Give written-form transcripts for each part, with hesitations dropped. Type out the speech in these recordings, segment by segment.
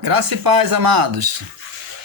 Graça e paz, amados.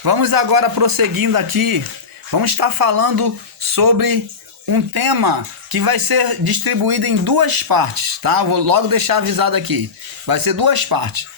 Vamos agora prosseguindo aqui. Vamos estar falando sobre um tema que vai ser distribuído em duas partes, tá? Vou logo deixar avisado aqui. Vai ser duas partes.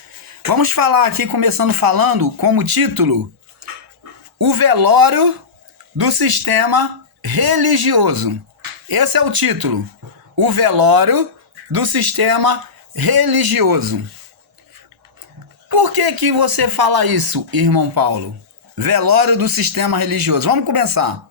Vamos falar aqui, começando falando como título: o velório do sistema religioso. Esse é o título. O velório do sistema religioso. Por que você fala isso, irmão Paulo? Velório do sistema religioso. Vamos começar.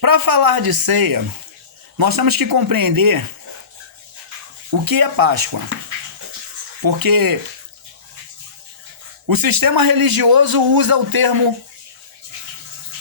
Para falar de ceia, nós temos que compreender o que é Páscoa. Porque o sistema religioso usa o termo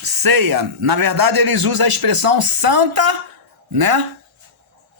ceia. Na verdade, eles usam a expressão santa, né?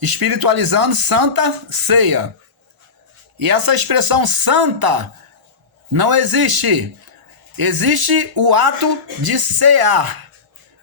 Espiritualizando, santa ceia. E essa expressão santa não existe. Existe o ato de cear.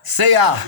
Cear.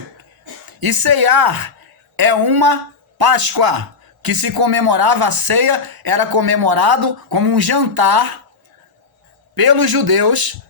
E cear é uma Páscoa, que se comemorava a ceia, era comemorado como um jantar pelos judeus,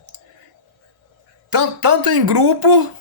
tanto em grupo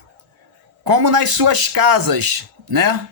como nas suas casas, né?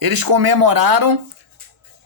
Eles comemoraram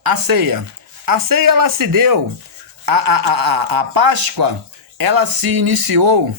a ceia. A ceia, ela se deu, a Páscoa, ela se iniciou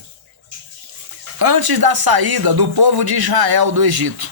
antes da saída do povo de Israel do Egito.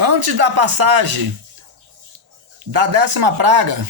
Antes da passagem da 10ª praga,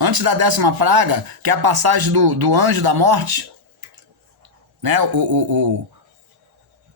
antes da 10ª praga, que é a passagem do anjo da morte, né,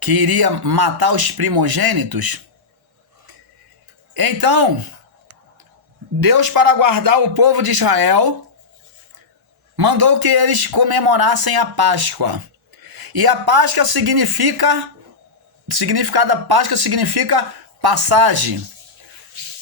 que iria matar os primogênitos. Então, Deus, para guardar o povo de Israel, mandou que eles comemorassem a Páscoa. E a Páscoa significado da Páscoa significa passagem.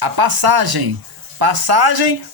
A passagem,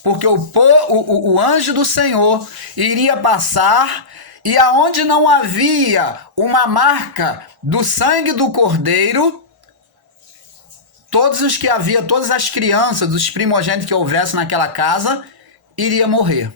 porque o anjo do Senhor iria passar, e aonde não havia uma marca do sangue do cordeiro, todas as crianças, os primogênitos que houvesse naquela casa, iria morrer.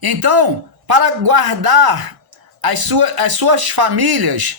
Então, para guardar as suas famílias,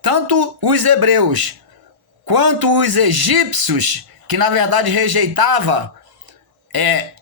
tanto os hebreus quanto os egípcios, que na verdade rejeitavam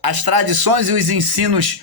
as tradições e os ensinos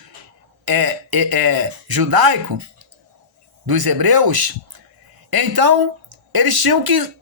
judaicos dos hebreus, então eles tinham que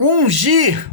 ungir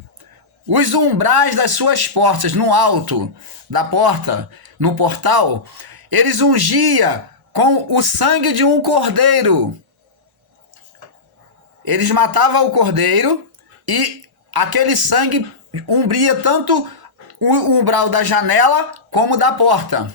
os umbrais das suas portas, no alto da porta, no portal. Eles ungiam com o sangue de um cordeiro. Eles matavam o cordeiro e aquele sangue umbria tanto o umbral da janela como da porta.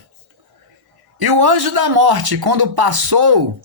E o anjo da morte, quando passou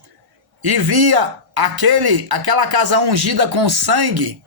e via aquela casa ungida com sangue,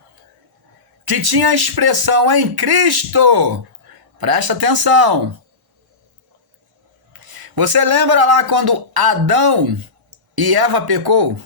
que tinha a expressão em Cristo, presta atenção. Você lembra lá quando Adão e Eva pecou?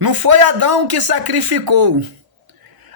Não foi Adão que sacrificou.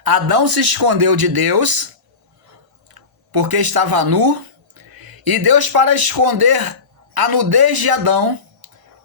Adão se escondeu de Deus, porque estava nu, e Deus, para esconder a nudez de Adão,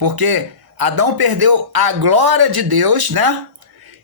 porque Adão perdeu a glória de Deus, né?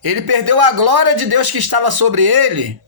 Ele perdeu a glória de Deus que estava sobre ele.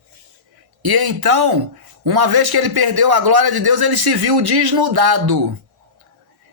E então, uma vez que ele perdeu a glória de Deus, ele se viu desnudado.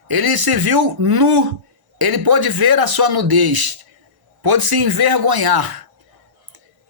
Ele se viu nu. Ele pôde ver a sua nudez. Pôde se envergonhar.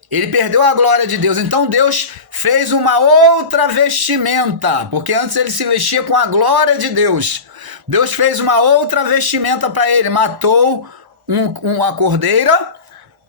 Ele perdeu a glória de Deus. Então Deus fez uma outra vestimenta. Porque antes ele se vestia com a glória de Deus. Deus fez uma outra vestimenta para ele. Matou uma cordeira.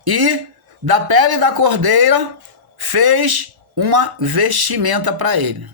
E da pele da cordeira fez uma vestimenta para ele.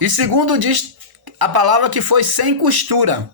E segundo diz a palavra que foi sem costura.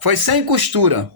Foi sem costura.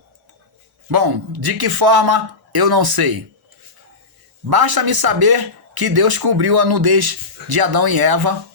Bom, de que forma eu não sei. Basta-me saber que Deus cobriu a nudez de Adão e Eva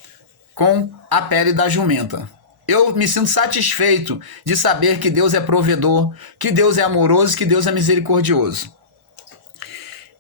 com a pele da jumenta. Eu me sinto satisfeito de saber que Deus é provedor, que Deus é amoroso, que Deus é misericordioso.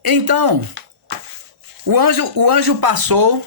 Então, o anjo passou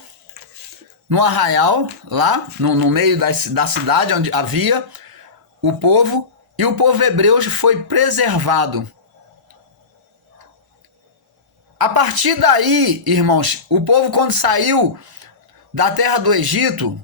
no arraial, lá no meio da cidade onde havia o povo, e o povo hebreu foi preservado. A partir daí, irmãos, o povo, quando saiu da terra do Egito,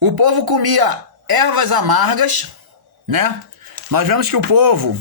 o povo comia ervas amargas, né? Nós vemos que o povo,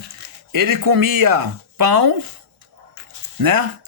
ele comia pão, né?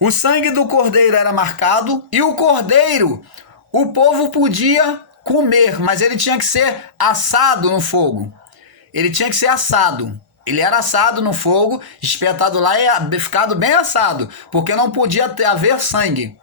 O sangue do cordeiro era marcado, e o cordeiro, o povo podia comer, mas ele tinha que ser assado no fogo. Ele tinha que ser assado. Ele era assado no fogo, espetado lá e ficado bem assado, porque não podia haver sangue.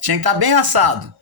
Tinha que estar bem assado.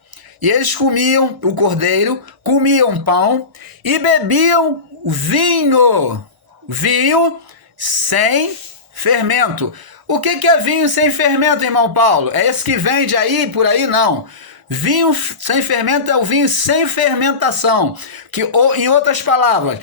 E eles comiam o cordeiro, comiam pão e bebiam vinho. Vinho sem fermento. O que é vinho sem fermento, irmão Paulo? É esse que vende aí, por aí? Não. Vinho sem fermento é o vinho sem fermentação. Que, ou, em outras palavras,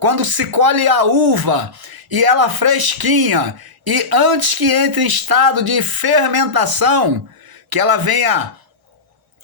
quando se colhe a uva e ela fresquinha, e antes que entre em estado de fermentação, que ela venha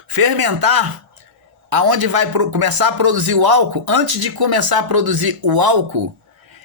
fermentar, aonde vai começar a produzir o álcool, antes de começar a produzir o álcool,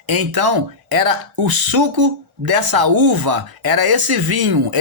então era o suco dessa uva, era esse vinho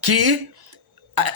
que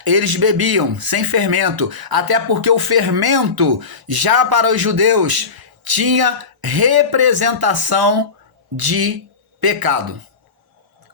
eles bebiam sem fermento, até porque o fermento, já para os judeus, tinha representação de pecado.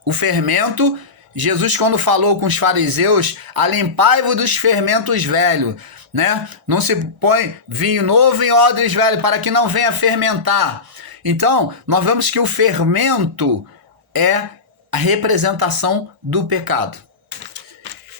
O fermento, Jesus, quando falou com os fariseus, alimpai-vos dos fermentos velhos, né? Não se põe vinho novo em odres velhos, para que não venha fermentar. Então, nós vemos que o fermento é a representação do pecado.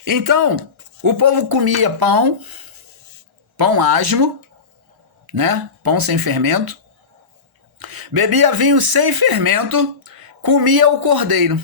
Então, o povo comia pão asmo, né? Pão sem fermento, bebia vinho sem fermento, comia o cordeiro.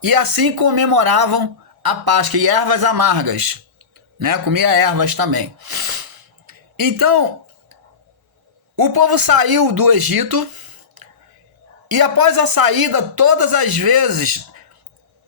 E assim comemoravam a Páscoa, e ervas amargas, né? Comia ervas também. Então, o povo saiu do Egito, e após a saída, todas as vezes,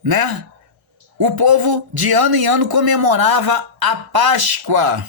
né? O povo, de ano em ano, comemorava a Páscoa.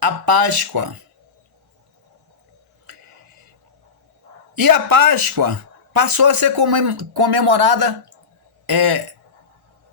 A Páscoa. E a Páscoa passou a ser comemorada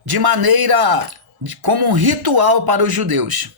de maneira, como um ritual para os judeus.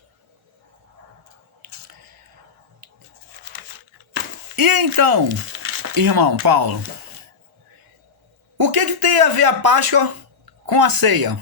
E então, irmão Paulo, o que tem a ver a Páscoa com a ceia?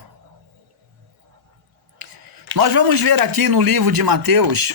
Nós vamos ver aqui no livro de Mateus,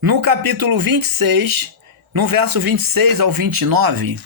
no capítulo 26, no verso 26 ao 29,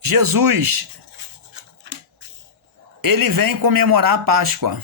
Jesus, ele vem comemorar a Páscoa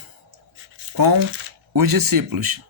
com os discípulos.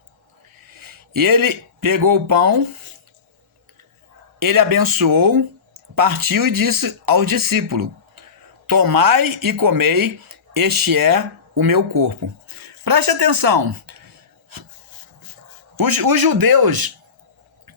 E ele pegou o pão, ele abençoou, partiu e disse ao discípulo: tomai e comei, este é o meu corpo. Preste atenção. Os judeus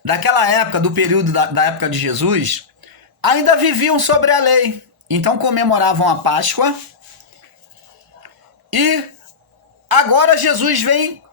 daquela época, do período da época de Jesus, ainda viviam sobre a lei. Então comemoravam a Páscoa. E agora Jesus vem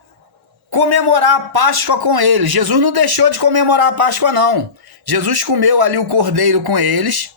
comemorar a Páscoa com eles. Jesus não deixou de comemorar a Páscoa, não. Jesus comeu ali o cordeiro com eles.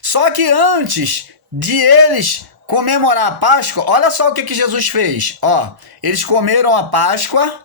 Só que antes de eles comemorar a Páscoa, olha só o que Jesus fez. Ó, eles comeram a Páscoa,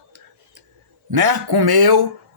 né?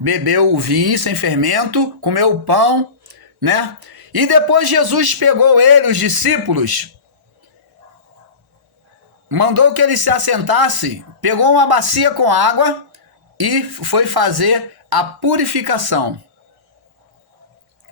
Bebeu o vinho sem fermento, comeu o pão, né? E depois Jesus pegou ele, os discípulos, mandou que ele se assentasse, pegou uma bacia com água e foi fazer a purificação.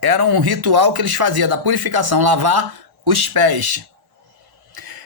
Era um ritual que eles faziam, da purificação, lavar os pés.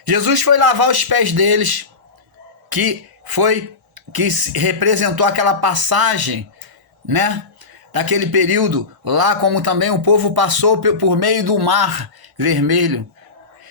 Jesus foi lavar os pés deles, que representou aquela passagem, né? Daquele período lá, como também o povo passou por meio do mar vermelho.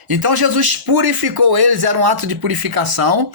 Então Jesus purificou eles, era um ato de purificação.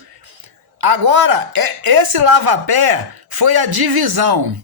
Agora, esse lava-pé foi a divisão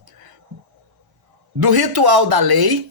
do ritual da lei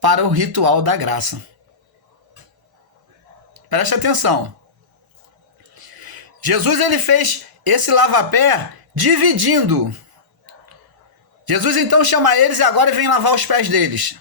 para o ritual da graça. Preste atenção. Jesus ele fez esse lava-pé dividindo. Jesus então chama eles e agora vem lavar os pés deles.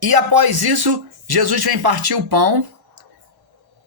E após isso, Jesus vem partir o pão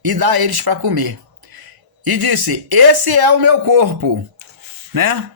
e dá a eles para comer. E disse: esse é o meu corpo, né?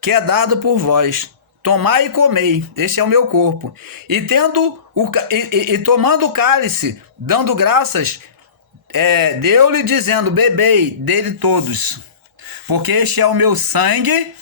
Que é dado por vós. Tomai e comei, esse é o meu corpo. E tomando o cálice, dando graças, deu-lhe dizendo: bebei dele todos, porque este é o meu sangue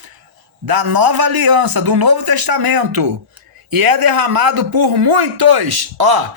da nova aliança, do Novo Testamento, e é derramado por muitos. Ó,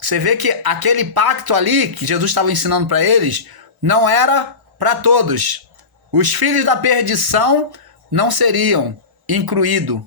você vê que aquele pacto ali que Jesus estava ensinando para eles não era para todos. Os filhos da perdição não seriam incluídos.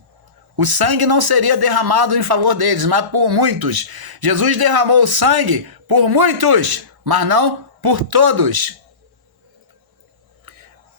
O sangue não seria derramado em favor deles, mas por muitos. Jesus derramou o sangue por muitos, mas não por todos,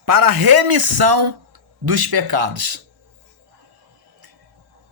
para a remissão dos pecados.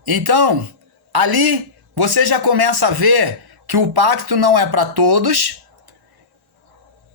Então, ali você já começa a ver que o pacto não é para todos,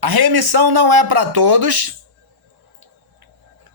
a remissão não é para todos,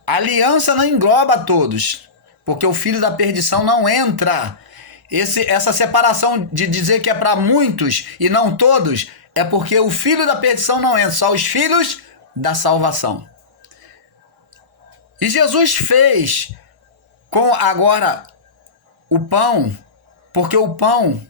a aliança não engloba todos, porque o filho da perdição não entra. Essa separação de dizer que é para muitos e não todos é porque o filho da perdição não entra, só os filhos da salvação. E Jesus fez com agora o pão, porque o pão,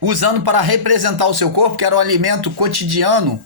usando para representar o seu corpo, que era o alimento cotidiano.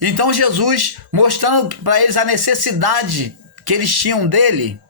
Então Jesus, mostrando para eles a necessidade que eles tinham dele.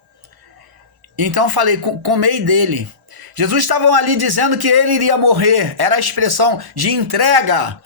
Então eu falei: comei dele. Jesus estava ali dizendo que ele iria morrer. Era a expressão de entrega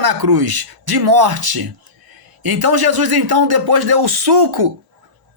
na cruz, de morte. Então Jesus depois deu o suco,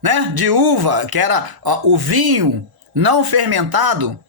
né, de uva, que era o vinho não fermentado.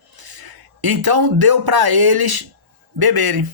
Então deu para eles beberem.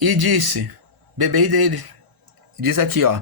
E disse: bebei dele. Diz aqui, ó: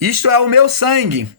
isto é o meu sangue,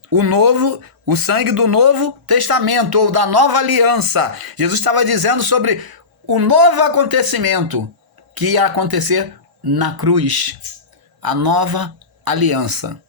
o sangue do Novo Testamento, ou da nova aliança. Jesus estava dizendo sobre o novo acontecimento que ia acontecer na cruz. A nova aliança.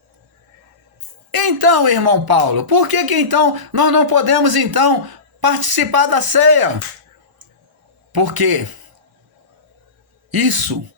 Então, irmão Paulo, por que então nós não podemos então participar da ceia? Porque isso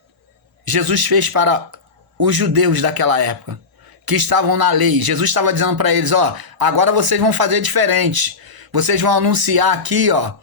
Jesus fez para os judeus daquela época, que estavam na lei. Jesus estava dizendo para eles: ó, agora vocês vão fazer diferente. Vocês vão anunciar aqui, ó,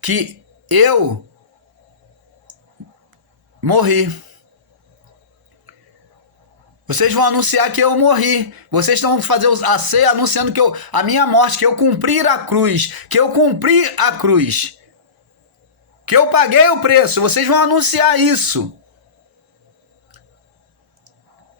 que eu morri. Vocês vão anunciar que eu morri. Vocês estão fazer a ceia anunciando que a minha morte, que eu cumpri a cruz, que eu cumpri a cruz, que eu paguei o preço. Vocês vão anunciar isso.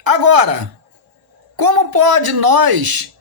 Agora, como pode nós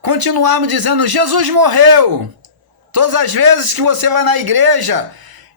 continuarmos dizendo: Jesus morreu? Todas as vezes que você vai na igreja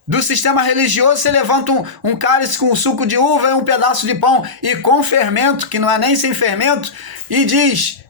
do sistema religioso, você levanta um cálice com suco de uva e um pedaço de pão e com fermento, que não é nem sem fermento, e diz: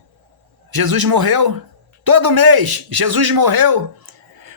Jesus morreu. Todo mês, Jesus morreu.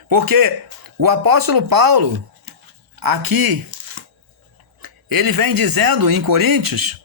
Porque o apóstolo Paulo, aqui, ele vem dizendo em Coríntios: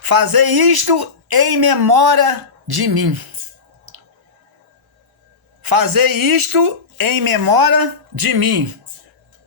fazei isto em memória de mim. Fazei isto em memória de mim.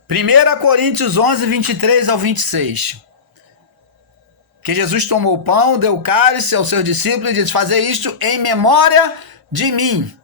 1 Coríntios 11, 23 ao 26. Que Jesus tomou o pão, deu o cálice aos seus discípulos e disse: fazei isto em memória de mim.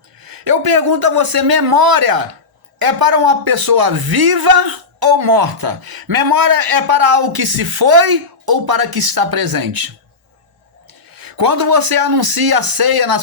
Eu pergunto a você: memória é para uma pessoa viva ou morta? Memória é para algo que se foi ou para que está presente? Quando você anuncia a ceia na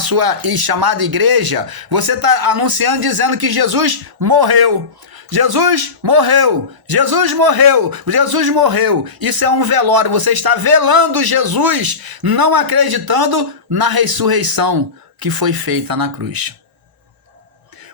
sua chamada igreja, você está anunciando, dizendo que Jesus morreu. Jesus morreu. Jesus morreu. Jesus morreu. Isso é um velório. Você está velando Jesus, não acreditando na ressurreição que foi feita na cruz.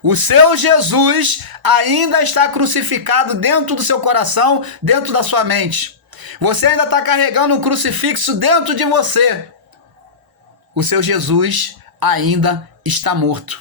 O seu Jesus ainda está crucificado dentro do seu coração, dentro da sua mente. Você ainda está carregando um crucifixo dentro de você. O seu Jesus ainda está morto.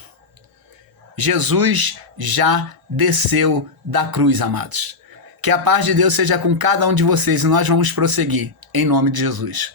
Jesus já desceu da cruz, amados. Que a paz de Deus seja com cada um de vocês e nós vamos prosseguir, em nome de Jesus.